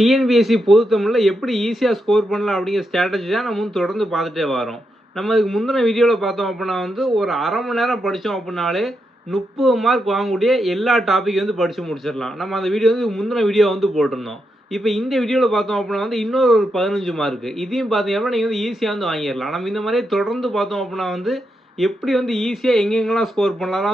TNPSC பொது தமிழில் எப்படி ஈஸியாக ஸ்கோர் பண்ணலாம் அப்படிங்கிற ஸ்ட்ராட்டஜி தான் நம்ம வந்து தொடர்ந்து பார்த்துட்டே வரோம். நம்ம இதுக்கு முந்தின வீடியோவில் பார்த்தோம் அப்படின்னா வந்து ஒரு அரை மணி நேரம் படித்தோம் அப்படின்னாலே 30 மார்க் வாங்கக்கூடிய எல்லா டாபிக் வந்து படித்து முடிச்சிடலாம். நம்ம அந்த வீடியோ வந்து முந்தின வீடியோ வந்து போட்டிருந்தோம். இப்போ இந்த வீடியோவில் பார்த்தோம் அப்படின்னா வந்து இன்னொரு ஒரு 15 மார்க்கு இதையும் பார்த்தீங்கன்னா நீங்கள் வந்து ஈஸியாக வந்து வாங்கிடலாம். நம்ம இந்த மாதிரியே தொடர்ந்து பார்த்தோம் அப்படின்னா வந்து எப்படி வந்து ஈஸியாக எங்கெங்கெல்லாம் ஸ்கோர் பண்ணலாம்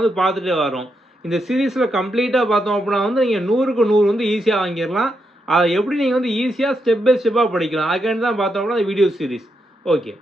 வந்து பார்த்துட்டே வரோம். இந்த சீரீஸில் கம்ப்ளீட்டாக பார்த்தோம் அப்படின்னா வந்து நீங்கள் 100க்கு 100 வந்து ஈஸியாக வாங்கிடலாம். அதை எப்படி நீங்கள் வந்து ஈஸியாக ஸ்டெப் பை ஸ்டெப்பாக படிக்கலாம் அதுக்காண்டி தான் பார்த்தோம்னா அந்த வீடியோ சீரிஸ். ஓகே,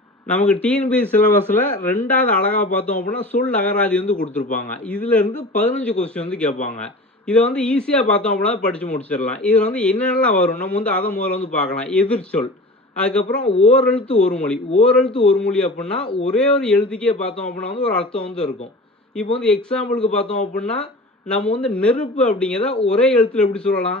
நமக்கு டிஎன்பிஎஸ்சி சிலபஸில் 2வது அழகாக பார்த்தோம் அப்படின்னா சொல் அகராதி வந்து கொடுத்துருப்பாங்க. இதுலேருந்து 15 கொஸ்டின் வந்து கேட்பாங்க. இதை வந்து ஈஸியாக பார்த்தோம் அப்படின்னா படித்து முடிச்சிடலாம். இதில் வந்து என்னென்னலாம் வரும் நம்ம வந்து அதை முதல்ல வந்து பார்க்கலாம். எதிர்ச்சொல், அதுக்கப்புறம் ஓரெழுத்து ஒரு மொழி. ஓரெழுத்து ஒரு மொழி அப்படின்னா ஒரே ஒரு எழுத்துக்கே பார்த்தோம் அப்படின்னா வந்து ஒரு அர்த்தம் வந்து இருக்கும். இப்போ வந்து எக்ஸாம்பிளுக்கு பார்த்தோம் அப்படின்னா நம்ம வந்து நெருப்பு அப்படிங்கிறத ஒரே எழுத்துல எப்படி சொல்லலாம்?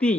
தீ.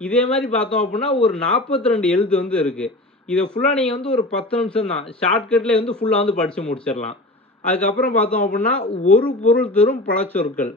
இதே மாதிரி பார்த்தோம் அப்படின்னா ஒரு 42 எழுத்து வந்து இருக்குது. இதை ஃபுல்லாக நீங்கள் வந்து ஒரு 10 நிமிஷம் தான் ஷார்ட்கட்லேயே வந்து ஃபுல்லாக வந்து படித்து முடிச்சிடலாம். அதுக்கப்புறம் பார்த்தோம் அப்படின்னா ஒரு பொருள் தரும் பல சொற்கள்,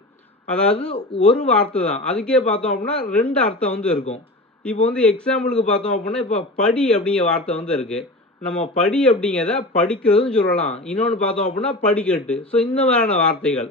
அதாவது ஒரு வார்த்தை தான் அதுக்கே பார்த்தோம் அப்படின்னா 2 அர்த்தம் வந்து இருக்கும். இப்போ வந்து எக்ஸாம்பிளுக்கு பார்த்தோம் அப்படின்னா இப்போ படி அப்படிங்கிற வார்த்தை வந்து இருக்குது. நம்ம படி அப்படிங்கிறத படிக்கிறதுன்னு சொல்லலாம். இன்னொன்று பார்த்தோம் அப்படின்னா படிக்கட்டு. ஸோ இந்த மாதிரியான வார்த்தைகள்.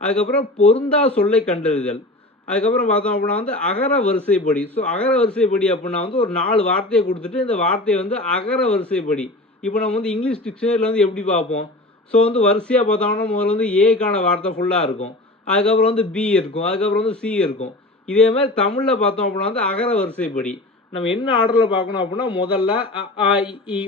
அதுக்கப்புறம் பொருந்தா சொல்லை கண்டறிதல். அதுக்கப்புறம் பார்த்தோம் அப்படின்னா வந்து அகர வரிசைப்படி. ஸோ அகர வரிசைப்படி அப்படின்னா வந்து ஒரு 4 வார்த்தையை கொடுத்துட்டு இந்த வார்த்தையை வந்து அகர வரிசைப்படி. இப்போ நம்ம வந்து இங்கிலீஷ் டிக்ஷனரியில் வந்து எப்படி பார்ப்போம்? ஸோ வந்து வரிசையாக பார்த்தோம்னா முதல்ல வந்து ஏக்கான வார்த்தை ஃபுல்லாக இருக்கும். அதுக்கப்புறம் வந்து பி இருக்கும். அதுக்கப்புறம் வந்து சி இருக்கும். இதே மாதிரி தமிழில் பார்த்தோம் அப்படின்னா வந்து அகர வரிசைப்படி. நம்ம என்ன ஆர்டரில் பார்க்கணும் அப்படின்னா முதல்ல அ ஆ இ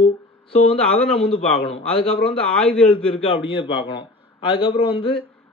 உ. ஸோ வந்து அதை நம்ம வந்து பார்க்கணும். அதுக்கப்புறம் வந்து ஆயுத எழுத்து இருக்குது அப்படிங்கிறத பார்க்கணும். அதுக்கப்புறம் வந்து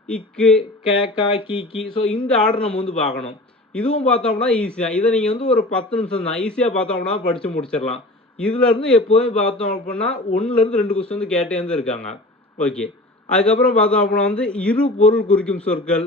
இக்கு கே கா கி கி. ஸோ இந்த ஆர்டர் நம்ம வந்து பார்க்கணும். இதுவும் பார்த்தோம்னா ஈஸியாக இதை நீங்கள் வந்து ஒரு 10 நிமிஷம் தான் ஈஸியாக பார்த்தோம்னா படித்து முடிச்சிடலாம். இதுலேருந்து எப்போதும் பார்த்தோம் அப்படின்னா 1லேருந்து 2 கொஸ்டின் வந்து கேட்டே வந்து இருக்காங்க. ஓகே, அதுக்கப்புறம் பார்த்தோம் அப்படின்னா வந்து இரு பொருள் குறிக்கும் சொற்கள்,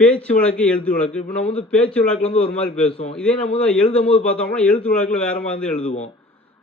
பேச்சு வழக்கு, எழுத்து வழக்கு. இப்போ நம்ம வந்து பேச்சு வழக்கில் வந்து ஒரு மாதிரி பேசுவோம். இதே நம்ம வந்து எழுதும் போது பார்த்தோம்னா எழுத்து வழக்கில் வேறு மாதிரி வந்து எழுதுவோம்.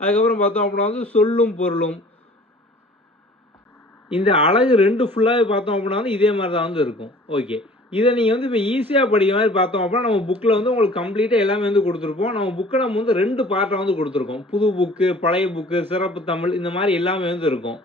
அதுக்கப்புறம் பார்த்தோம் அப்படின்னா வந்து சொல்லும் பொருளும். இந்த அழகு 2 ஃபுல்லாகவே பார்த்தோம் அப்படின்னா வந்து இதே மாதிரி தான் வந்து இருக்கும். ஓகே, இதை நீங்கள் வந்து இப்போ ஈஸியாக படிக்கிற மாதிரி பார்த்தோம் அப்படின்னா நம்ம புக்கில் வந்து உங்களுக்கு கம்ப்ளீட்டாக எல்லாமே வந்து கொடுத்துருப்போம். நம்ம புக்கை நம்ம வந்து 2 பார்ட்டாக வந்து கொடுத்துருக்கோம். புது புக்கு, பழைய புக்கு, சிறப்பு தமிழ், இந்த மாதிரி எல்லாமே வந்து இருக்கும்.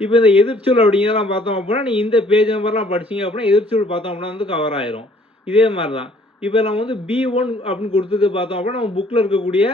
இப்போ இந்த எதிர்ச்சொல் அப்படிங்கிறதெல்லாம் பார்த்தோம் அப்படின்னா நீங்கள் இந்த பேஜ் நம்பர்லாம் படிச்சிங்க அப்படின்னா எதிர்ச்சொல் பார்த்தோம் அப்படின்னா வந்து கவர் ஆயிரும். இதே மாதிரி தான் இப்போ நம்ம வந்து B1 அப்படின்னு கொடுத்தது பார்த்தோம் அப்படின்னா நம்ம புக்கில் இருக்கக்கூடிய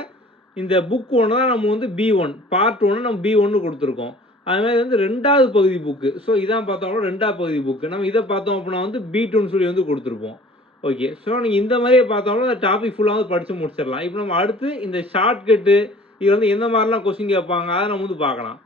இந்த புக் 1 தான் நம்ம வந்து B1 பார்ட் 1 நம்ம B1 கொடுத்துருக்கோம். அது மாதிரி வந்து 2வது பகுதி புக்கு. ஸோ இதான் பார்த்தோம்னா 2வது பகுதி புக்கு. நம்ம இதை பார்த்தோம் அப்படின்னா வந்து B2ன்னு சொல்லி வந்து கொடுத்துருப்போம். ஓகே, ஸோ நீங்கள் இந்த மாதிரியே பார்த்தோம்னா அந்த டாபிக் ஃபுல்லாக வந்து படித்து முடிச்சிடலாம். இப்போ நம்ம அடுத்து இந்த ஷார்ட்கட்டு இது வந்து எந்த மாதிரிலாம் கொஸ்டின் கேட்பாங்க அதை நம்ம வந்து பார்க்கலாம்.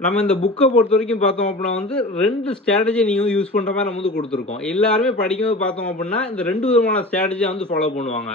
நம்ம இந்த புக்கை பொறுத்த வரைக்கும் பார்த்தோம் அப்படின்னா வந்து 2 ஸ்ட்ராட்டஜி நீங்கள் வந்து யூஸ் பண்ணுற மாதிரி நம்ம வந்து கொடுத்துருக்கோம். எல்லாருமே படிக்கும்போது பார்த்தோம் அப்படின்னா இந்த 2 விதமான ஸ்ட்ராட்டஜியை வந்து ஃபாலோ பண்ணுவாங்க.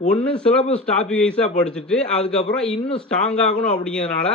ஒன்று சிலபஸ் டாபிக் வைஸாக படிச்சுட்டு அதுக்கப்புறம் இன்னும் ஸ்ட்ராங் ஆகணும் அப்படிங்கிறதுனால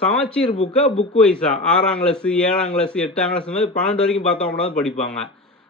சமச்சீர் புக்கை புக் வைஸாக 6ஆம் கிளாஸ், 7ஆம் கிளாஸ், 8ஆம் கிளாஸ் இந்த மாதிரி 12 வரைக்கும் பார்த்தோம் அப்படின்னா படிப்பாங்க.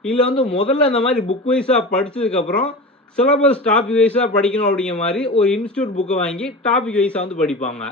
இல்லை வந்து முதல்ல இந்த மாதிரி புக் வைஸாக படித்ததுக்கப்புறம் சிலபஸ் டாபிக் வைஸாக படிக்கணும் அப்படிங்கிற மாதிரி ஒரு இன்ஸ்டியூட் புக்கை வாங்கி டாபிக் வைஸாக வந்து படிப்பாங்க.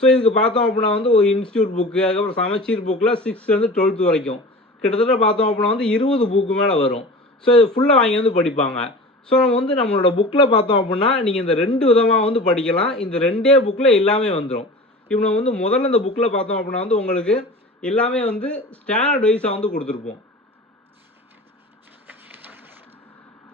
ஸோ இதுக்கு பார்த்தோம் அப்படின்னா வந்து ஒரு இன்ஸ்டியூட் புக்கு, அதுக்கப்புறம் சமச்சீர் புக்கில் 6லேருந்து 12th வரைக்கும் கிட்டத்தட்ட பார்த்தோம் அப்படின்னா வந்து 20 புக்கு மேலே வரும். ஸோ இது ஃபுல்லாக வாங்கி வந்து படிப்பாங்க. ஸோ நம்ம வந்து நம்மளோட புக்கில் பார்த்தோம் அப்படின்னா நீங்கள் இந்த 2 விதமாக வந்து படிக்கலாம். இந்த 2 புக்கில் எல்லாமே வந்துடும். இப்போ நம்ம வந்து முதல்ல இந்த புக்கில் பார்த்தோம் அப்படின்னா வந்து உங்களுக்கு எல்லாமே வந்து ஸ்டாண்டர்ட் வைஸாக வந்து கொடுத்துருப்போம்.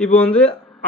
இப்போ வந்து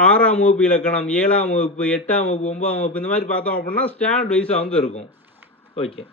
6ஆம் வகுப்பு இலக்கணம், 7ஆம் வகுப்பு, 8ஆம் வகுப்பு, 9ஆம் வகுப்பு இந்த மாதிரி பார்த்தோம் அப்படின்னா ஸ்டாண்டர்ட் வைஸாக வந்து இருக்கும். ஓகே,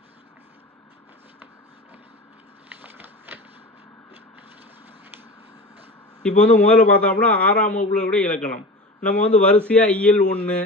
இப்போ வந்து முதல்ல பார்த்தோம் அப்படின்னா 6ஆம் வகுப்புல கூட இலக்கணம் நம்ம வந்து வரிசையாக இயல் 1,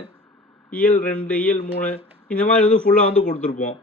இயல் 2, இயல் 3 இந்த மாதிரி வந்து ஃபுல்லாக வந்து கொடுத்துருப்போம்.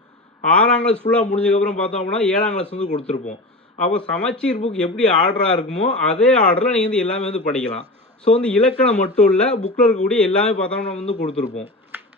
6ஆம் கிளாஸ் ஃபுல்லாக முடிஞ்சதுக்கப்புறம் பார்த்தோம் அப்படின்னா 7ஆம் கிளாஸ் வந்து கொடுத்துருப்போம். அப்போ சமச்சீர் புக் எப்படி ஆர்டராக இருக்குமோ அதே ஆர்டரில் நீங்கள் வந்து எல்லாமே வந்து படிக்கலாம். ஸோ வந்து இலக்கணம் மட்டும் இல்லை புக்கில் இருக்கக்கூடிய எல்லாமே பார்த்தோம்னா வந்து கொடுத்துருப்போம்.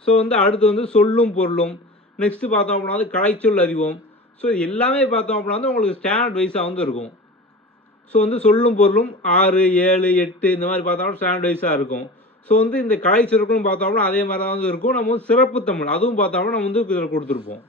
ஸோ வந்து அடுத்து வந்து சொல்லும் பொருளும், நெக்ஸ்ட்டு பார்த்தோம் அப்படின்னா வந்து கலைச்சொல் அறிவோம். ஸோ எல்லாமே பார்த்தோம் அப்படின்னா வந்து உங்களுக்கு ஸ்டாண்டர்ட் வைஸாக வந்து இருக்கும். ஸோ வந்து சொல்லும் பொருளும் 6, 7, 8 இந்த மாதிரி பார்த்தோம்னா ஸ்டாண்டர்ட் வைஸாக இருக்கும். ஸோ வந்து இந்த கலைச்சொற்களும் பார்த்தோம்னா அதே மாதிரி தான் வந்து இருக்கும். நம்ம வந்து சிறப்பு தமிழ் அதுவும் பார்த்தோம்னா நம்ம வந்து இதில் கொடுத்துருப்போம்.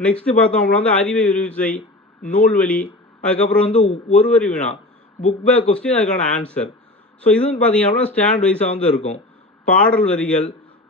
நெக்ஸ்ட்டு பார்த்தோம் அப்படின்னா வந்து அறிவை விரிவிசை, நூல்வழி, அதுக்கப்புறம் வந்து ஒரு வரி வினா, புக் பேக் கொஸ்டின், அதுக்கான ஆன்சர். ஸோ இதுவும் பார்த்தீங்க அப்படின்னா ஸ்டாண்ட் வைஸாக வந்து இருக்கும். பாடல் வரிகள்.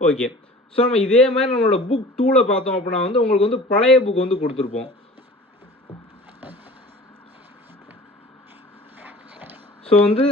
ஓகே. ஸோ நம்ம இதே மாதிரி நம்மளோட புக் 2ல பார்த்தோம் அப்படின்னா வந்து உங்களுக்கு வந்து பழைய புக் வந்து கொடுத்துருப்போம். ஸோ வந்து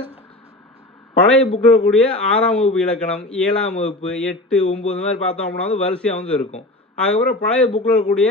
பழைய புக்கில் இருக்கக்கூடிய 6ஆம் வகுப்பு இலக்கணம், 7ஆம் வகுப்பு, 8, 9 இந்த மாதிரி பார்த்தோம் அப்படின்னா வந்து வரிசையாக வந்து இருக்கும். அதுக்கப்புறம் பழைய புக்கில் இருக்கக்கூடிய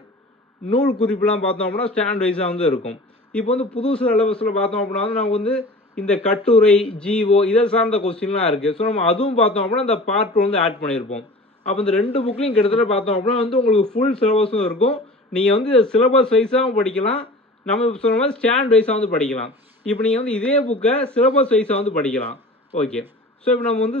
நூல் குறிப்புலாம் பார்த்தோம் அப்படின்னா ஸ்டாண்ட் வைஸாக வந்து இருக்கும். இப்போ வந்து புது சிலபஸில் பார்த்தோம் அப்படின்னா வந்து நமக்கு வந்து இந்த கட்டுரை, ஜிஓ இதை சார்ந்த கொஸ்டின்லாம் இருக்குது. ஸோ நம்ம அதுவும் பார்த்தோம் அப்படின்னா இந்த பார்ட் வந்து ஆட் பண்ணியிருப்போம். அப்போ இந்த 2 புக்லையும் கிட்டத்தட்ட பார்த்தோம் அப்படின்னா வந்து உங்களுக்கு ஃபுல் சிலபஸும் இருக்கும். நீங்கள் வந்து சிலபஸ் வைஸாகவும் படிக்கலாம், நம்ம இப்போ சொன்ன மாதிரி ஸ்டாண்ட் வைஸாக வந்து படிக்கலாம். இப்போ நீங்கள் வந்து இதே புக்கை சிலபஸ் வைஸாக வந்து படிக்கலாம். ஓகே. ஸோ இப்போ நம்ம வந்து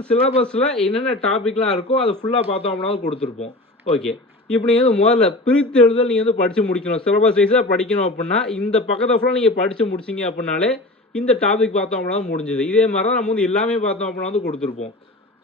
சிலபஸில் என்னென்ன டாபிக்லாம் இருக்கோ அதை ஃபுல்லாக பார்த்தோம் அப்படின்னா கொடுத்துருப்போம். ஓகே. இப்போ நீங்கள் வந்து முதல்ல பிரித்து எழுதல் நீங்கள் வந்து படித்து முடிக்கணும். சிலபஸ் வைஸாக படிக்கணும் அப்படின்னா இந்த பக்கத்தை ஃபுல்லாக நீங்கள் படித்து முடிச்சிங்க அப்படின்னாலே இந்த டாபிக் பார்த்தோம் அப்படின்னா முடிஞ்சுது. இதே மாதிரி தான் நம்ம வந்து எல்லாமே பார்த்தோம் அப்படின்னா வந்து கொடுத்துருப்போம்.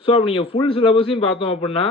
ஸோ அப்போ நீங்கள் ஃபுல் சிலபஸையும் பார்த்தோம் அப்படின்னா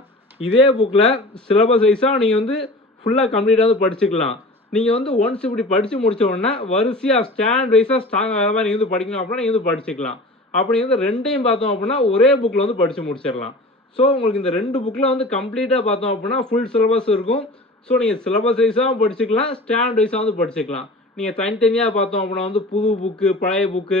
இதே புக்கில் சிலபஸ் வைஸாக நீங்கள் வந்து ஃபுல்லாக கம்ப்ளீட்டாக வந்து படிச்சுக்கலாம். நீங்கள் வந்து ஒன்ஸ் இப்படி படித்து முடித்த உடனே வரிசையாக ஸ்டாண்ட் வைஸாக ஸ்ட்ராங் ஆகிற மாதிரி நீங்கள் வந்து படிக்கணும் அப்படின்னா நீங்கள் வந்து படிச்சுக்கலாம். அப்படி வந்து ரெண்டையும் பார்த்தோம் அப்படின்னா ஒரே புக்கில் வந்து படித்து முடிச்சிடலாம். ஸோ உங்களுக்கு இந்த 2 புக்கில் வந்து கம்ப்ளீட்டாக பார்த்தோம் அப்படின்னா ஃபுல் சிலபஸ் இருக்கும். ஸோ நீங்கள் சிலபஸ் வைஸாகவும் படிச்சுக்கலாம், ஸ்டாண்ட் வைஸாக வந்து படிச்சுக்கலாம். நீங்கள் தனித்தனியாக பார்த்தோம் அப்படின்னா வந்து புது புக்கு, பழைய புக்கு,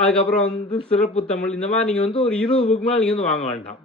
அதுக்கப்புறம் வந்து சிறப்பு தமிழ் இந்த மாதிரி நீங்கள் வந்து ஒரு 20 புக் மேலே நீங்கள் வந்து வாங்க வேண்டாம்.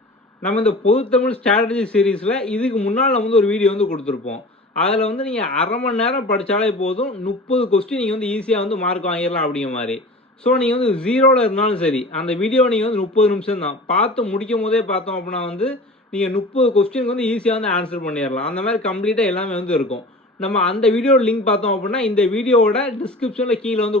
நம்ம இந்த பொதுத்தமிழ் ஸ்ட்ராட்டஜி சீரீஸில் இதுக்கு முன்னால் நம்ம வந்து ஒரு வீடியோ வந்து கொடுத்துருப்போம். அதில் வந்து நீங்கள் அரை மணி நேரம் படித்தாலே போதும் 30 கொஸ்டின் நீங்கள் வந்து ஈஸியாக வந்து மார்க் வாங்கிடலாம் அப்படிங்கிற மாதிரி. ஸோ நீங்கள் வந்து 0ல் இருந்தாலும் சரி அந்த வீடியோ நீங்கள் வந்து 30 நிமிஷம் தான் பார்த்து முடிக்கும் போதே பார்த்தோம் அப்படின்னா வந்து நீங்கள் 30 கொஸ்டினுக்கு வந்து ஈஸியாக வந்து ஆன்சர் பண்ணிடலாம். அந்த மாதிரி கம்ப்ளீட்டாக எல்லாமே வந்து இருக்கும். நம்ம அந்த வீடியோ லிங்க் பார்த்தோம் அப்படின்னா இந்த வீடியோவோட டிஸ்கிரிப்ஷனில் கீழே வந்து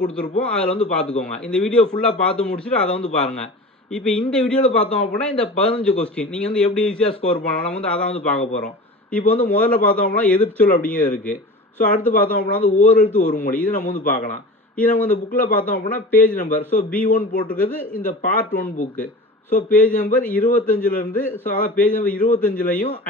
கொடுத்துருப்போம், அதில் வந்து பார்த்துக்கோங்க. இந்த வீடியோ ஃபுல்லாக பார்த்து முடிச்சுட்டு அதை வந்து பாருங்கள். இப்போ இந்த வீடியோவில் பார்த்தோம் அப்படின்னா இந்த 15 கொஸ்டின் நீங்கள் வந்து எப்படி ஈஸியாக ஸ்கோர் பண்ணலாம் நம்ம வந்து அதை வந்து பார்க்க போகிறோம். இப்போ வந்து முதல்ல பார்த்தோம் அப்படின்னா எதிர்ச்சொல் அப்படிங்கிறது இருக்குது. ஸோ அடுத்து பார்த்தோம் அப்படின்னா வந்து ஓரெழுத்து ஒரு மொழி இது நம்ம வந்து பார்க்கலாம். இது நம்ம இந்த புக்கில் பார்த்தோம் அப்படின்னா பேஜ் நம்பர் ஸோ B1 போட்டிருக்குது இந்த part 1 book. So page number 25லேருந்து ஸோ அதாவது பேஜ் நம்பர் 25லையும்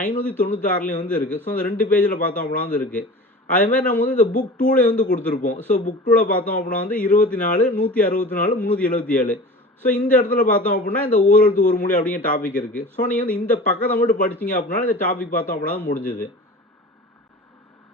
596லையும் வந்து இருக்குது. ஸோ அந்த 2 பேஜில் பார்த்தோம் அப்படின்னா வந்து இருக்குது. அதேமாதிரி நம்ம வந்து இந்த புக் 2ல வந்து கொடுத்துருப்போம். ஸோ புக் 2ல் பார்த்தோம் அப்படின்னா வந்து 24, 164, 377. ஸோ இந்த இடத்துல பார்த்தோம் அப்படின்னா இந்த ஓரெழுத்து ஒரு மொழி அப்படிங்கிற டாபிக் இருக்குது. ஸோ நீங்கள் வந்து இந்த பக்கத்தை மட்டும் படிச்சிங்க அப்படின்னா இந்த டாபிக் பார்த்தோம் அப்படின்னா முடிஞ்சுது.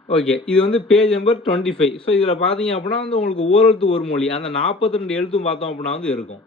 ஓகே. இது வந்து பேஜ் நம்பர் 25. ஸோ இதில் பார்த்தீங்க அப்படின்னா வந்து உங்களுக்கு ஓரெழுத்து ஒரு மொழி அந்த 42 எழுத்தும் பார்த்தோம் அப்படின்னா வந்து இருக்கும்.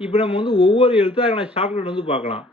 இப்போ நம்ம வந்து ஒவ்வொரு எழுத்து அதுக்கான ஷார்ட்கட் வந்து பார்க்கலாம்.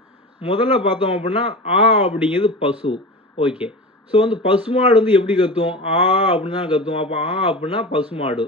முதல்ல பார்த்தோம் அப்படின்னா ஆ அப்படிங்கிறது பசு. ஓகே. ஸோ வந்து பசுமாடு வந்து எப்படி கத்துவோம்? ஆ அப்படின்னு தான் கத்துவோம். அப்போ ஆ அப்படின்னா பசுமாடு.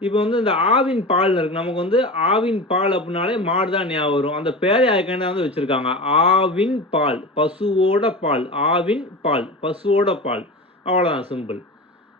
இப்போ வந்து இந்த ஆவின் பால் இருக்குது. நமக்கு வந்து ஆவின் பால் அப்படின்னாலே மாடு தான் ஞாபகம் வரும். அந்த பேரை அதுக்காண்டி வந்து வச்சுருக்காங்க. ஆவின் பால் பசுவோட பால், ஆவின் பால் பசுவோட பால், அவ்வளோதான் சிம்பிள்.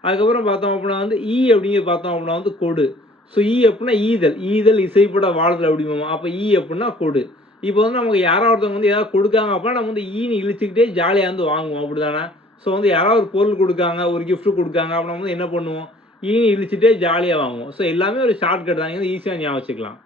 அதுக்கப்புறம் பார்த்தோம் அப்படின்னா வந்து ஈ அப்படிங்கிறது பார்த்தோம் அப்படின்னா வந்து கொடு. ஸோ ஈ அப்படின்னா ஈதல், ஈதல் இசைப்பட வாழ்தல் அப்படிம்போம். அப்போ ஈ அப்படின்னா கொடு. இப்போ வந்து நமக்கு யாராவது ஒருத்தவங்க வந்து ஏதாவது கொடுக்காங்க அப்படின்னா நம்ம வந்து ஈன்னு இழிச்சிக்கிட்டே ஜாலியாக வந்து வாங்குவோம் அப்படி தானே. ஸோ வந்து யாராவது ஒரு பொருள் கொடுக்காங்க, ஒரு கிஃப்ட் கொடுக்காங்க அப்படின்னா வந்து என்ன பண்ணுவோம்? ஈன்னு இழிச்சிட்டே ஜாலியாக வாங்குவோம். ஸோ எல்லாமே ஒரு ஷார்ட்கட் தான், வந்து ஈஸியாக ஞாபகம் வச்சுக்கலாம்.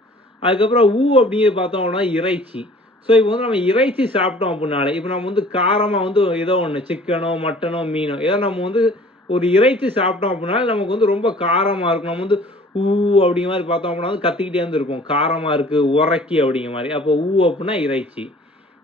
அதுக்கப்புறம் ஊ அப்படிங்கிறது பார்த்தோம் அப்படின்னா இறைச்சி. ஸோ இப்போ வந்து நம்ம இறைச்சி சாப்பிட்டோம் அப்படின்னாலே இப்போ நம்ம வந்து காரமாக வந்து ஏதோ ஒன்று சிக்கனோ மட்டனோ மீனோ ஏதோ நம்ம வந்து ஒரு இறைச்சி சாப்பிட்டோம் அப்படின்னாலே நமக்கு வந்து ரொம்ப காரமாக இருக்கும். நம்ம வந்து ஊ அப்படிங்கிற மாதிரி பார்த்தோம் அப்படின்னா வந்து கத்திக்கிட்டே வந்து இருக்கும், காரமாக இருக்குது உரைக்கி அப்படிங்கிற மாதிரி. அப்போ ஊ அப்படின்னா இறைச்சி.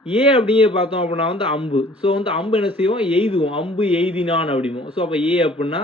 ஏ அப்படிங்கிற பார்த்தோம் அப்படின்னா வந்து அம்பு. ஸோ வந்து அம்பு என்ன செய்வோம்? எய்துவோம். அம்பு எய்தினான் அப்படிம்போம். ஸோ அப்போ ஏ அப்படின்னா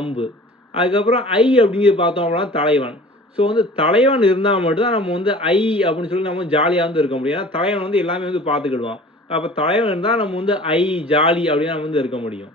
அம்பு. அதுக்கப்புறம் ஐ அப்படிங்கிறது பார்த்தோம் அப்படின்னா தலைவன். ஸோ வந்து தலைவன் இருந்தால் மட்டும்தான் நம்ம வந்து ஐ அப்படின்னு சொல்லி நம்ம ஜாலியாக வந்து இருக்க முடியும். ஏன்னா தலைவன் வந்து எல்லாமே வந்து பார்த்துக்கிடுவான். அப்போ தலைவன் இருந்தால் நம்ம வந்து ஐ ஜாலி அப்படின்னு நம்ம வந்து இருக்க முடியும்.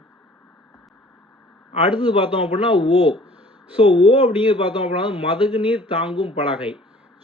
அடுத்தது பார்த்தோம் அப்படின்னா ஓ. ஸோ ஓ அப்படிங்கிறது பார்த்தோம் அப்படின்னா மதகு நீர் தாங்கும் பலகை.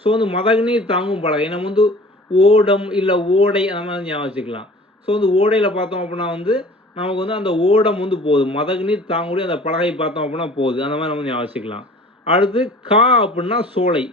ஸோ வந்து மதகு நீர் தாங்கும் பலகை நம்ம வந்து ஓடம் இல்லை ஓடை அந்த மாதிரி ஞாபகம் வச்சுக்கலாம். ஸோ வந்து ஓடையில் பார்த்தோம் அப்படின்னா வந்து நமக்கு வந்து அந்த ஓடம் வந்து போகுது, மதகு நீர் தாங்கக்கூடிய அந்த பலகை பார்த்தோம் அப்படின்னா போகுது, அந்த மாதிரி நம்ம ஞாபகம் வச்சுக்கலாம். அடுத்து கா அப்படின்னா சோலை.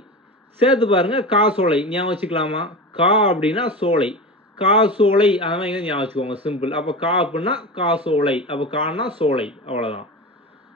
சேர்த்து பாருங்க, கா சோலை ஞாபகம் வச்சுக்கலாமா? கா அப்படின்னா சோலை, கா சோலை அந்த மாதிரி ஞாபகம் வச்சுக்கோங்க, சிம்பிள். அப்போ கா அப்படின்னா கா சோலை, அப்போ கான்னா சோலை, அவ்வளோதான்.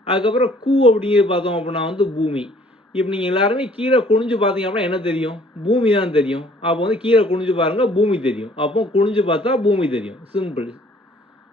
அதுக்கப்புறம் கூ அப்படிங்கிறது பார்த்தோம் அப்படின்னா வந்து பூமி. இப்போ நீங்கள் எல்லாருமே கீழே குனிஞ்சு பார்த்தீங்க அப்படின்னா என்ன தெரியும்? பூமி தான் தெரியும். அப்போ வந்து கீழே குனிஞ்சு பாருங்கள், பூமி தெரியும். அப்போ குனிஞ்சு பார்த்தா பூமி தெரியும், சிம்பிள்.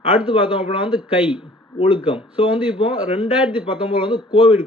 அடுத்து பார்த்தோம் அப்படின்னா வந்து கை, ஒழுக்கம். ஸோ வந்து இப்போ 2019 வந்து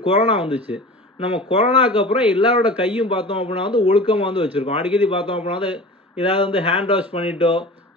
கொரோனா வந்துச்சு. நம்ம கொரோனாக்கு அப்புறம் எல்லாரோட கையும் பார்த்தோம் அப்படின்னா வந்து ஒழுக்கமாக வந்து வச்சுருக்கோம். அடிக்கடி பார்த்தோம் அப்படின்னா வந்து ஏதாவது வந்து ஹேண்ட் வாஷ் பண்ணிட்டோ,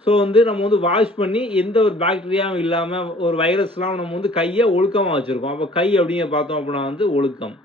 ஸோ வந்து நம்ம வந்து வாஷ் பண்ணி எந்த ஒரு பாக்டீரியாவும் இல்லாமல் ஒரு வைரஸ்லாம் நம்ம வந்து கையை ஒழுக்கமாக வச்சுருக்கோம். அப்போ கை அப்படிங்கிறத பார்த்தோம் அப்படின்னா வந்து ஒழுக்கம்.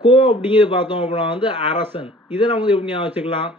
கோ அப்படிங்கிறது பார்த்தோம் அப்படின்னா வந்து அரசன். இதை நம்ம வந்து எப்படி ஞாபகம் வச்சுக்கலாம்?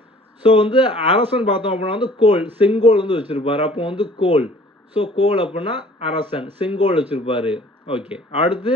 ஸோ வந்து அரசன் பார்த்தோம் அப்படின்னா வந்து கோல், செங்கோல் வந்து வச்சுருப்பாரு. அப்போ வந்து கோல். ஸோ கோல் அப்படின்னா அரசன், செங்கோல் வச்சுருப்பாரு. ஓகே. அடுத்து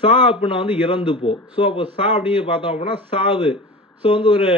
சா அப்படின்னா வந்து இறந்து போ. ஸோ அப்போ சா அப்படிங்கிறது பார்த்தோம் அப்படின்னா சாவு. ஸோ வந்து ஒரு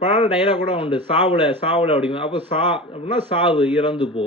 பட டைலாக் கூட உண்டு, சாவுல சாவுல அப்படிங்கிற. அப்போ சா அப்படின்னா சாவு, இறந்து போ.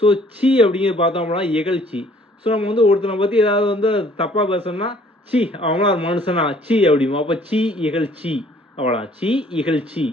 ஸோ சி அப்படிங்கிறது பார்த்தோம் அப்படின்னா இகழ்ச்சி. ஸோ நம்ம வந்து ஒருத்தனை பற்றி ஏதாவது வந்து தப்பாக பேசணும்னா சி அவங்களாம் ஒரு மனுஷனா சி அப்படிமோ. அப்போ சி இகழ்ச்சி, அவ்வளோதான். சி இகழ்ச்சி.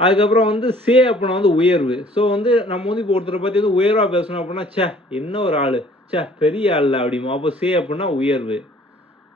அதுக்கப்புறம் வந்து சே அப்படின்னா வந்து உயர்வு. ஸோ வந்து நம்ம வந்து இப்போ ஒருத்தரை பற்றி வந்து உயர்வாக பேசணும் அப்படின்னா சே என்ன ஒரு ஆள், சே பெரிய ஆள் அப்படிமோ. அப்போ சே அப்படின்னா உயர்வு.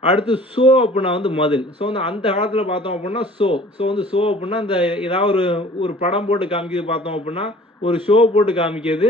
அடுத்து சோ அப்படின்னா வந்து மதில். ஸோ வந்து அந்த காலத்தில் பார்த்தோம் அப்படின்னா ஸோ வந்து ஷோ அப்படின்னா இந்த ஏதாவது ஒரு ஒரு படம் போட்டு காமிக்கிறது பார்த்தோம் அப்படின்னா ஒரு ஷோ போட்டு காமிக்கிறது,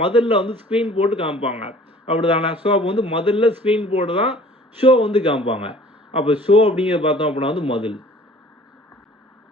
மதிலில் வந்து ஸ்க்ரீன் போட்டு காமிப்பாங்க, அப்படிதானே? ஸோ அப்போ வந்து மதிலில் ஸ்க்ரீன் போட்டு தான் ஷோ வந்து காமிப்பாங்க. அப்போ ஷோ அப்படிங்கிறத பார்த்தோம் அப்படின்னா வந்து மதில்.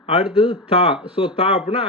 அடுத்தது தா. ஸோ தா அப்படின்னா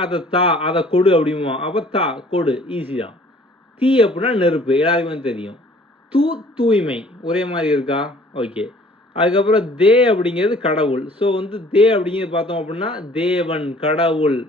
அதை கொடு அப்படிமா. அப்போ தா கொடு, ஈஸி தான். தீ அப்படின்னா நெருப்பு, எல்லாருக்குமே தெரியும். தூய்மை, ஒரே மாதிரி இருக்கா? ஓகே. அதுக்கப்புறம் தே அப்படிங்கிறது கடவுள். ஸோ வந்து தே அப்படிங்கிறது பார்த்தோம் அப்படின்னா தேவன், கடவுள்,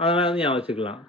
அதனால வந்து ஞாபகம் வச்சுக்கலாம்.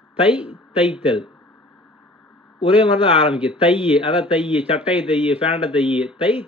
தைத்தல், ஒரே மாதிரி தான் ஆரம்பிக்கும். அதான் சட்டை ஃபேண்ட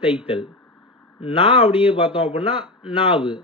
தைத்தல். நா அப்படிங்கிறது பார்த்தோம் அப்படின்னா நாவு.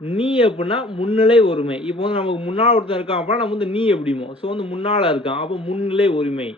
நீ அப்படின்னா முன்னிலை ஒருமை. இப்போ வந்து நமக்கு முன்னால் ஒருத்தர் இருக்கான் அப்படின்னா நம்ம வந்து நீ எப்படிமோ. ஸோ வந்து முன்னால் இருக்கான், அப்போ முன்னிலை ஒருமை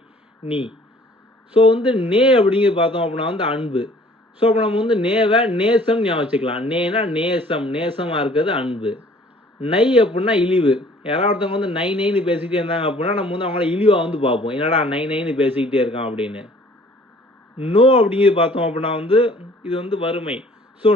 நீ. ஸோ வந்து நே அப்படிங்கிறது பார்த்தோம் அப்படின்னா வந்து அன்பு. ஸோ அப்போ நம்ம வந்து நேவை நேசம் ஞாபகம் வச்சுக்கலாம். நேனா நேசம், நேசமாக இருக்கிறது அன்பு. நை அப்படின்னா இழிவு. யாராவது ஒருத்தவங்க வந்து நைன்னு பேசிக்கிட்டே இருந்தாங்க அப்படின்னா நம்ம வந்து அவங்கள இழிவாக வந்து பார்ப்போம், என்னடா நைன்னு பேசிக்கிட்டே இருக்கான் அப்படின்னு. நோ அப்படிங்கிறது பார்த்தோம் அப்படின்னா வந்து இது வந்து வறுமை. ஸோ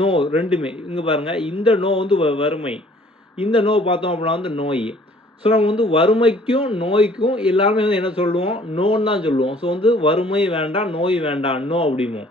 நோ ரெண்டுமே இங்கே பாருங்கள், இந்த நோ வந்து வறுமை, இந்த நோ பார்த்தோம் அப்படின்னா வந்து நோய். ஸோ நம்ம வந்து வறுமைக்கும் நோய்க்கும் எல்லாருமே வந்து என்ன சொல்லுவோம், நோன்னு தான் சொல்லுவோம். ஸோ வந்து வறுமை வேண்டாம், நோய் வேண்டாம், நோ அப்படிமோ.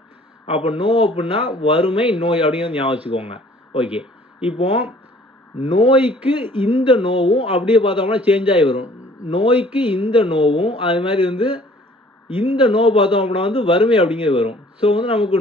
அப்போ நோ அப்படின்னா வறுமை, நோய் அப்படிங்கிறது ஞாபகம் வச்சுக்கோங்க. ஓகே. இப்போ நோய்க்கு இந்த நோவும் அப்படியே பார்த்தோம்னா சேஞ்ச் ஆகி வரும். நோய்க்கு இந்த நோவும் அது மாதிரி வந்து இந்த நோ பார்த்தோம் அப்படின்னா வந்து வறுமை அப்படிங்கிறது வரும். ஸோ வந்து நமக்கு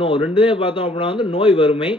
நோ ரெண்டுமே பார்த்தோம் அப்படின்னா வந்து நோய், வறுமை.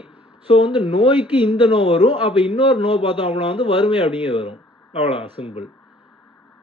ஸோ வந்து நோய்க்கு இந்த நோ வரும், அப்போ இன்னொரு நோ பார்த்தோம் அப்படின்னா வந்து வறுமை அப்படிங்கிறது வரும். அவ்வளோதான், சிம்பிள்.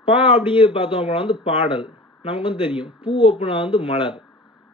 பா அப்படிங்கிறது பார்த்தோம் அப்படின்னா வந்து பாடல், நமக்கு வந்து தெரியும். பூ அப்படின்னா வந்து மலர்.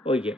ஓகே.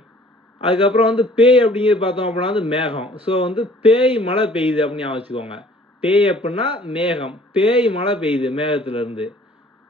அதுக்கப்புறம் வந்து பேய் அப்படிங்கிறது பார்த்தோம் அப்படின்னா வந்து மேகம். ஸோ வந்து பேய் மழை பெய்யுது அப்படின்னு ஞாபகம் வச்சுக்கோங்க. பேய் அப்படின்னா மேகம், பேய் மழை பெய்யுது மேகத்துலேருந்து.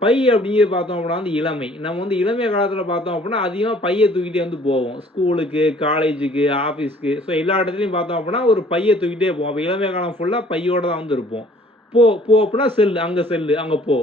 பை அப்படிங்கிறது பார்த்தோம் அப்படின்னா வந்து இளமை. நம்ம வந்து இளமை காலத்தில் பார்த்தோம் அப்படின்னா அதிகமாக பையை தூக்கிட்டே வந்து போவோம், ஸ்கூலுக்கு, காலேஜுக்கு, ஆஃபீஸ்க்கு. ஸோ எல்லா இடத்துலையும் பார்த்தோம் அப்படின்னா ஒரு பையை தூக்கிட்டே போவோம். அப்போ இளமை காலம் ஃபுல்லாக பையோடு தான் வந்து இருப்போம். போ அப்படின்னா செல்லு, அங்கே போ,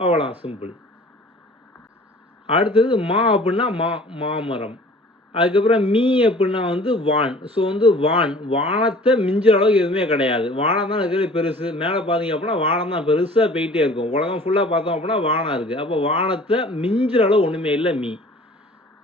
அவ்வளோதான், சிம்பிள். அடுத்தது மா அப்படின்னா மாமரம். அதுக்கப்புறம் மீ அப்படின்னா வந்து வான். ஸோ வந்து வானத்தை மிஞ்சுற அளவுக்கு எதுவுமே கிடையாது. வானம் தான் இருக்கிறது பெருசு. மேலே பார்த்தீங்க அப்படின்னா வானம் தான் பெருசாக போயிட்டே இருக்கும். உலகம் ஃபுல்லாக பார்த்தோம் அப்படின்னா வானம் இருக்குது. அப்போ வானத்தை மிஞ்சுற அளவு ஒன்றுமே இல்லை மீ.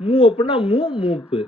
மூ அப்படின்னா மூப்பு.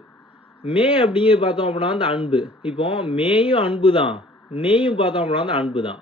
மே அப்படிங்கிறது பார்த்தோம் அப்படின்னா வந்து அன்பு. இப்போ மேயும் அன்பு தான், நேயும் பார்த்தோம் அப்படின்னா வந்து அன்பு தான்.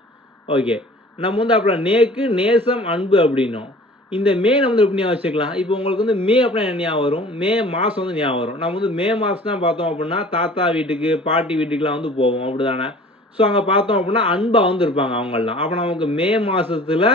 ஓகே. நம்ம வந்து அப்புறம் நேக்கு நேசம், அன்பு அப்படின்னோம். இந்த மே நம்ம வந்து எப்படி ஞாபகம் வச்சுக்கலாம்? இப்போ உங்களுக்கு வந்து மே அப்படின்னா என்ன ஞாபகம் வரும்? மே மாதம் வந்து ஞாபகம் வரும். நம்ம வந்து மே மாதம் தான் பார்த்தோம் அப்படின்னா தாத்தா வீட்டுக்கு, பாட்டி வீட்டுக்குலாம் வந்து போவோம், அப்படி தானே? ஸோ அங்கே பார்த்தோம் அப்படின்னா அன்பாக வந்து இருப்பாங்க அவங்கெல்லாம். அப்போ நமக்கு மே மாதத்தில்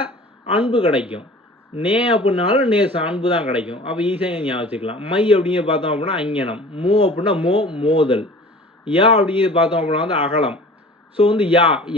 அன்பு கிடைக்கும். நே அப்படின்னாலும் நேசம், அன்பு தான் கிடைக்கும். அப்போ ஈஸியாக ஞாபகம் வச்சுக்கலாம். மை அப்படிங்கிறது பார்த்தோம் அப்படின்னா அஞ்ஞனம். மூ அப்படின்னா மோதல். யா அப்படிங்கிறது பார்த்தோம் அப்படின்னா வந்து அகலம். ஸோ வந்து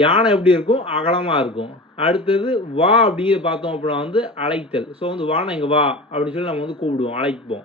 யானை எப்படி இருக்கும், அகலமாக இருக்கும். அடுத்தது வா அப்படிங்கிறது பார்த்தோம் அப்படின்னா வந்து அழைத்தல். ஸோ வந்து வானை இங்கே வா அப்படின்னு சொல்லி நம்ம வந்து கூப்பிடுவோம், அழைப்போம்.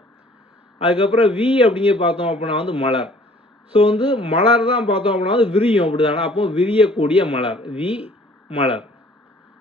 அதுக்கப்புறம் வி அப்படிங்கிறது பார்த்தோம் அப்படின்னா வந்து மலர். ஸோ வந்து மலர் தான் பார்த்தோம் அப்படின்னா வந்து விரியும், அப்படி தானே? அப்போ விரியக்கூடிய மலர், வி மலர்.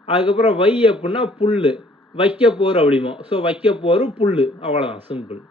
அதுக்கப்புறம் வை அப்படின்னா புல், வைக்க போர் அப்படிமோ. ஸோ வைக்க போர் புல், அவ்வளோதான், சிம்பிள்.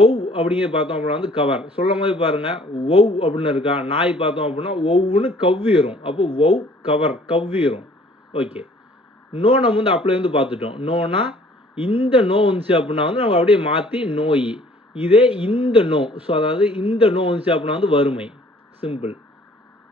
ஒவ் அப்படிங்கிறது பார்த்தோம் அப்படின்னா வந்து கவர். சொல்லும் போது பாருங்கள், ஒவ் அப்படின்னு இருக்கா, நாய் பார்த்தோம் அப்படின்னா ஒவ்வுன்னு கவ்விரும். அப்போ ஒவ் கவர், கவ்விரும். ஓகே. நோ நம்ம வந்து அப்படியே வந்து பார்த்துட்டோம். நோனா இந்த நோ வந்துச்சு அப்படின்னா வந்து நம்ம அப்படியே மாற்றி நோய். இதே இந்த நோ, ஸோ அதாவது இந்த நோ வந்துச்சு அப்படின்னா வந்து வறுமை. சிம்பிள்.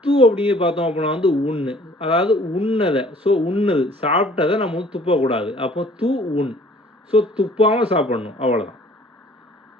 தூ அப்படிங்கிறது பார்த்தோம் அப்படின்னா வந்து உண்ணு, அதாவது உண்ணதை, ஸோ உண்ணுது, சாப்பிட்டதை நம்ம வந்து துப்பக்கூடாது. அப்போ தூ உண், ஸோ துப்பாமல் சாப்பிடணும், அவ்வளோதான்.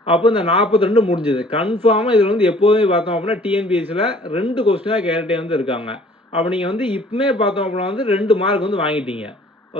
அப்போ இந்த 42 முடிஞ்சது. கன்ஃபார்மாக இதில் வந்து எப்போதுமே பார்த்தோம் அப்படின்னா டிஎன்பிஎஸ்சியில் 2 கொஸ்டின் தான் கேரட்டே வந்து இருக்காங்க. அப்போ நீங்கள் வந்து இப்போமே பார்த்தோம் அப்படின்னா வந்து 2 மார்க் வந்து வாங்கிட்டீங்க.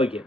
ஓகே,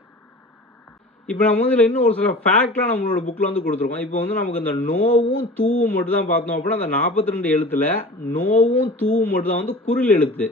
இப்போ நம்ம வந்து இதில் இன்னும் ஒரு சில ஃபேக்ட்லாம் நம்மளோட புக்கில் வந்து கொடுத்துருக்கோம். இப்போ வந்து நமக்கு இந்த நோவும் தூவும் மட்டும் தான் பார்த்தோம் அப்படின்னா அந்த 42 எழுத்தில் நோவும் தூவும் மட்டும் தான் வந்து குரில் எழுத்து.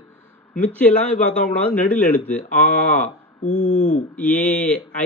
மிச்சம் எல்லாமே பார்த்தோம் அப்படின்னா வந்து நெடில் எழுத்து. ஆ, ஊ, ஏ,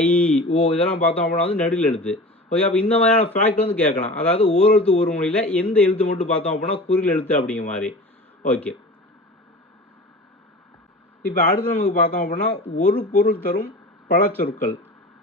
ஐ, ஓ இதெல்லாம் பார்த்தோம் அப்படின்னா வந்து நெடில் எழுத்து. ஓகே, அப்போ இந்த மாதிரியான ஃபேக்ட் வந்து கேட்கலாம். அதாவது ஓரெழுத்து ஒரு மொழியில் எந்த எழுத்து மட்டும் பார்த்தோம் அப்படின்னா குரில் எழுத்து அப்படிங்கிற மாதிரி. ஓகே, இப்போ அடுத்து நமக்கு பார்த்தோம் அப்படின்னா ஒரு பொருள் தரும் பல சொற்கள்,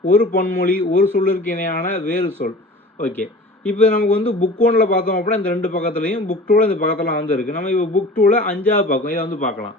ஒரு பொன்மொழி, ஒரு சொல்லிற்கு இணையான வேறு சொல். ஓகே, இப்போ நமக்கு வந்து புக் 1ல் பார்த்தோம் அப்படின்னா இந்த 2 பக்கத்துலையும், புக் 2ல் இந்த பக்கத்தில் வந்து இருக்குது. நம்ம இப்போ புக் 2ல் 5வது பக்கம் இதை வந்து பார்க்கலாம்.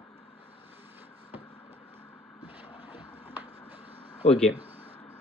ஓகே,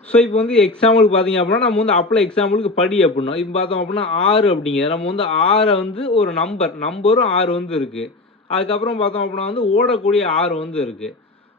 ஸோ இப்போ வந்து எக்ஸாம்பிளுக்கு பார்த்தீங்க அப்படின்னா நம்ம வந்து அப்ளை எக்ஸாம்பிளுக்கு படி அப்படின்னா இப்போ பார்த்தோம் அப்படின்னா 6 அப்படிங்க நம்ம வந்து 6 வந்து ஒரு நம்பரும் 6 வந்து இருக்குது. அதுக்கப்புறம் பார்த்தோம் அப்படின்னா வந்து ஓடக்கூடிய 6 வந்து இருக்குது.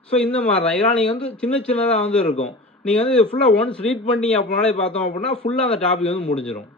ஸோ இந்த மாதிரி தான் இதெல்லாம் நீங்கள் வந்து சின்ன சின்னதாக வந்து இருக்கும். நீங்கள் வந்து ஃபுல்லாக ஒன்ஸ் ரீட் பண்ணிட்டீங்க அப்படின்னாலே பார்த்தோம் அப்படின்னா ஃபுல்லாக அந்த டாபிக் வந்து முடிஞ்சிடும்.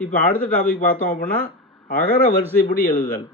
இப்போ அடுத்த டாபிக் பார்த்தோம் அப்படின்னா அகர வரிசைப்படி எழுதுதல்.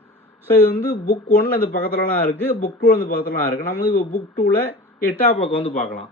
ஸோ இது வந்து புக் 1ல் இந்த பக்கத்துலலாம் இருக்குது, புக் 2ல் இந்த பக்கத்துலலாம் இருக்குது. நம்ம வந்து இப்போ புக் 2ல் 8வது பக்கம் வந்து பார்க்கலாம்.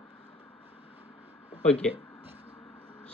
ஓகே,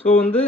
ஸோ வந்து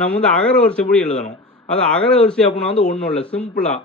நம்ம வந்து அகர வரிசைப்படி எழுதணும். அது அகர வரிசை அப்படின்னா வந்து ஒன்றும் இல்லை, சிம்பிளாக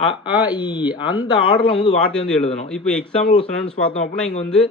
அ, ஆ, இ அந்த ஆர்டரில் வந்து வார்த்தை வந்து எழுதணும். இப்போ எக்ஸாம்பிள் ஒரு சென்டென்ஸ் பார்த்தோம் அப்படின்னா இங்கே வந்து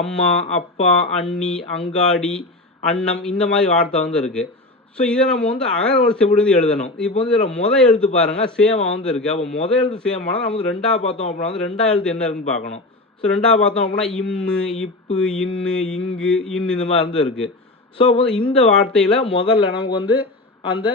அம்மா, அப்பா, அண்ணி, அங்காடி, அன்னம் இந்த மாதிரி வார்த்தை வந்து இருக்குது. ஸோ இதை நம்ம வந்து அகர வரிசைப்படி வந்து எழுதணும். இப்போ வந்து இதில் முதல் எழுத்து பாருங்கள் சேமாக வந்து இருக்குது. அப்போ முதல் எழுத்து சேமானால் நம்ம வந்து 2வது பார்த்தோம் அப்படின்னா வந்து 2வது எழுத்து என்ன இருக்குன்னு பார்க்கணும். ஸோ 2வது பார்த்தோம் அப்படின்னா இம்மு, இப்பு, இன்னு, இங்கு, இன்னு இந்த மாதிரி வந்து இருக்குது. ஸோ வந்து இந்த வார்த்தையில் முதல்ல நமக்கு வந்து அந்த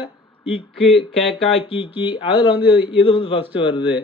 இக்கு, கேக்கா, கீக்கி அதில் வந்து எது வந்து ஃபஸ்ட்டு வருது.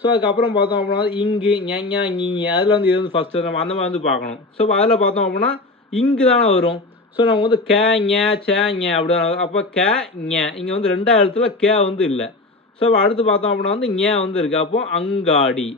ஸோ அதுக்கப்புறம் பார்த்தோம் அப்படின்னா இங்கு, ஞா, நீங்க அதில் வந்து எது வந்து ஃபஸ்ட்டு நம்ம அந்த மாதிரி வந்து பார்க்கணும். ஸோ அதில் பார்த்தோம் அப்படின்னா இங்கு தானே வரும். ஸோ நம்ம வந்து கே, ஞே, சே, ஞே அப்படி அப்போ கே, ஞே இங்கே வந்து 2வது எழுத்துல கே வந்து இல்லை. ஸோ இப்போ அடுத்து பார்த்தோம் அப்படின்னா வந்து ஞே வந்து இருக்குது. அப்போது அங்காடி.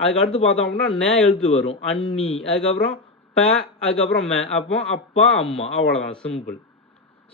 அதுக்கு அடுத்து பார்த்தோம் அப்படின்னா நே எழுத்து வரும், அண்ணி. அதுக்கப்புறம் ப, அதுக்கப்புறம் மே, அப்போ அப்பா, அம்மா, அவ்வளோதான், சிம்பிள்.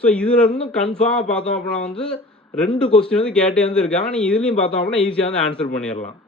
ஸோ இதுலேருந்தும் கன்ஃபார்மாக பார்த்தோம் அப்படின்னா வந்து 2 கொஸ்டின் வந்து கேட்டே வந்து இருக்காங்க. நீங்கள் இதுலேயும் பார்த்தோம் அப்படின்னா ஈஸியாக வந்து ஆன்சர் பண்ணிடலாம்.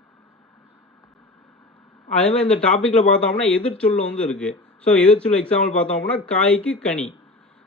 அதேமாதிரி இந்த டாப்பிக்கில் பார்த்தோம் அப்படின்னா எதிர்ச்சொல் வந்து இருக்குது. ஸோ எதிர்ச்சொல் எக்ஸாம்பிள் பார்த்தோம் அப்படின்னா காய்க்கு கனி,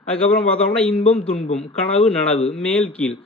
அதுக்கப்புறம் பார்த்தோம் அப்படின்னா இன்பம் துன்பம், கனவு நனவு, மேல் கீழ்.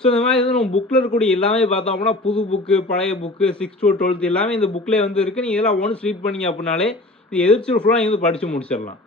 ஸோ இந்த மாதிரி வந்து நம்ம புக்கில் இருக்கக்கூடிய எல்லாமே பார்த்தோம் அப்படின்னா புது புக்கு, பழைய புக்கு, 6th to 12th எல்லாமே இந்த புக்கில் வந்து இருக்குது. நீங்கள் இதெல்லாம் ஒன்ஸ் ரீட் பண்ணிங்க அப்படின்னாலே இந்த எதிர்ச்சொல் ஃபுல்லாக நீங்கள் வந்து படித்து முடிச்சிடலாம்.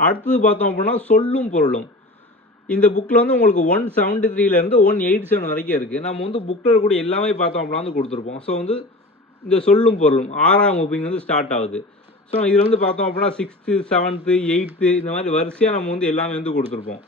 அடுத்தது பார்த்தோம் அப்படின்னா சொல்லும் பொருளும். இந்த புக்கில் வந்து உங்களுக்கு 173லேருந்து 187 வரைக்கும் இருக்குது. நம்ம வந்து புக்கில் இருக்கக்கூடிய எல்லாமே பார்த்தோம் அப்படின்னா வந்து கொடுத்துருப்போம். ஸோ வந்து இந்த சொல்லும் பொருளும் 6ஆம் வகுப்பு வந்து ஸ்டார்ட் ஆகுது. ஸோ இதில் வந்து பார்த்தோம் அப்படின்னா 6th, 7th, 8th இந்த மாதிரி வரிசையாக நம்ம வந்து எல்லாமே வந்து கொடுத்துருப்போம்.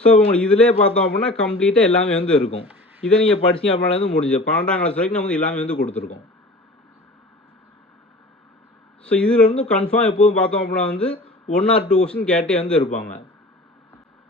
ஸோ உங்களுக்கு இதிலே பார்த்தோம் அப்படின்னா கம்ப்ளீட்டாக எல்லாமே வந்து இருக்கும். இதை நீங்கள் படிச்சிங்க அப்படின்னா வந்து முடிஞ்சு 12ஆம் கிளாஸ் வரைக்கும் நம்ம வந்து எல்லாமே வந்து கொடுத்துருக்கோம். ஸோ இதிலேருந்து கன்ஃபார்ம் எப்போதும் பார்த்தோம் அப்படின்னா வந்து 1 or 2 கொஸ்டின் கேட்டே வந்து இருப்பாங்க.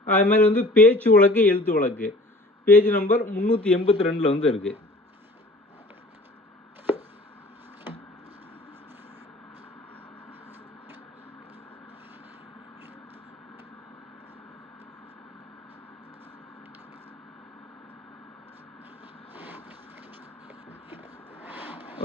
அது மாதிரி வந்து பேச்சு வழக்கு, எழுத்து வழக்கு பேஜ் நம்பர் 382 வந்து இருக்குது.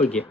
ஓகே,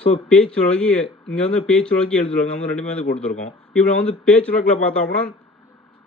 ஸோ பேச்சு வழக்கு இங்கே வந்து பேச்சு வழக்கு, எழுத்து வழக்கு நம்ம ரெண்டுமே வந்து கொடுத்துருக்கோம். இப்போ நம்ம வந்து பேச்சு வழக்கில் பார்த்தோம் அப்படின்னா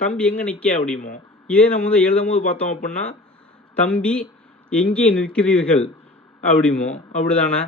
தம்பி எங்கே நிற்க அப்படிமோ, இதே நம்ம வந்து எழுதும் போது பார்த்தோம் அப்படின்னா தம்பி எங்கே நிற்கிறீர்கள் அப்படிமோ, அப்படி தானே.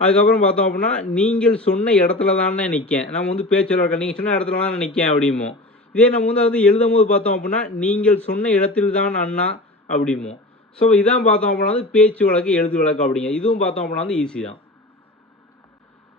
அதுக்கப்புறம் பார்த்தோம் அப்படின்னா நீங்கள் சொன்ன இடத்துல தானே நிற்கேன், நம்ம வந்து பேச்சு வழக்கில் நீங்கள் சொன்ன இடத்துல தானே நிற்கேன் அப்படிமோ. இதே நம்ம வந்து அது எழுதும் போது பார்த்தோம் அப்படின்னா நீங்கள் சொன்ன இடத்தில் தான் அண்ணா அப்படிமோ. ஸோ இதான் பார்த்தோம் அப்படின்னா வந்து பேச்சு வழக்கு, எழுத்து வழக்கு அப்படிங்க. இதுவும் பார்த்தோம் அப்படின்னா வந்து ஈஸி தான்.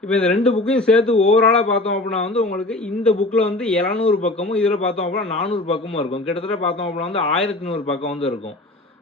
இப்போ இந்த 2 புக்கையும் சேர்த்து ஓவராலாக பார்த்தோம் அப்படின்னா வந்து உங்களுக்கு இந்த புக்கில் வந்து 700 பக்கமும் இதில் பார்த்தோம் அப்படின்னா 400 பக்கமும் இருக்கும். கிட்டத்தட்ட பார்த்தோம் அப்படின்னா வந்து 1100 பக்கம் வந்து இருக்கும்.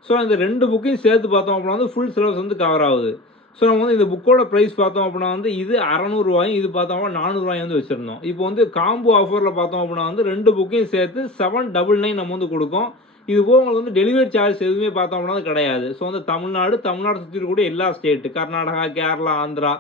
ஸோ இந்த 2 புக்கையும் சேர்த்து பார்த்தோம் அப்படின்னா வந்து ஃபுல் சிலபஸ் வந்து கவர் ஆகுது. ஸோ நம்ம வந்து இந்த புக்கோட ப்ரைஸ் பார்த்தோம் அப்படின்னா வந்து இது 600 ரூபாயும் இது பார்த்தோம் அப்படின்னா 400 ரூபாயும் வந்து வச்சுருந்தோம். இப்போ வந்து காம்போ ஆஃபரில் பார்த்தோம் அப்படின்னா வந்து 2 புக்கையும் சேர்த்து 799 நம்ம வந்து கொடுக்கோம். இது போக உங்களுக்கு வந்து டெலிவரி சார்ஜ் எதுவுமே பார்த்தோம் அப்படின்னா கிடையாது. ஸோ வந்து தமிழ்நாடு சுற்றி இருக்கக்கூடிய எல்லா ஸ்டேட்டு கர்நாடகா, கேரளா, ஆந்திரா,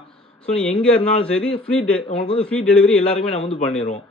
ஸோ நீங்கள் எங்கே இருந்தாலும் சரி உங்களுக்கு வந்து ஃப்ரீ டெலிவரி எல்லாருக்குமே நம்ம வந்து பண்ணிடுவோம்.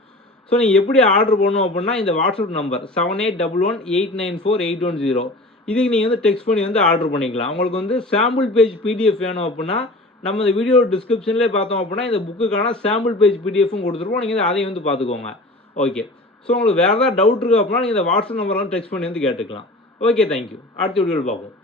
ஸோ நீங்கள் எப்படி ஆர்டர் பண்ணணும் அப்படின்னா இந்த வாட்ஸ்அப் நம்பர் 7811894810 இதுக்கு நீங்கள் வந்து டெக்ஸ்ட் பண்ணி வந்து ஆர்டர் பண்ணிக்கலாம். உங்களுக்கு வந்து சாம்பிள் பேஜ் பிடிஎஃப் வேணும் அப்படின்னா நம்ம இந்த வீடியோ டிஸ்கிரிப்ஷன்லேயே பார்த்தோம் அப்படின்னா இந்த புக்குக்கான சாம்பிள் பேஜ் பிடிஎஃப்பும் கொடுத்துருப்போம். நீங்கள் அதையும் வந்து பார்த்துக்கோங்க. ஓகே. ஸோ உங்களுக்கு வேறு ஏதாவது டவுட் இருக்குது அப்படின்னா நீங்கள் இந்த வாட்ஸ்அப் நம்பர் வந்து டெக்ஸ்ட் பண்ணி வந்து கேட்டுக்கலாம். Okay, thank you. அடுத்த வீடியோவில் பார்ப்போம்.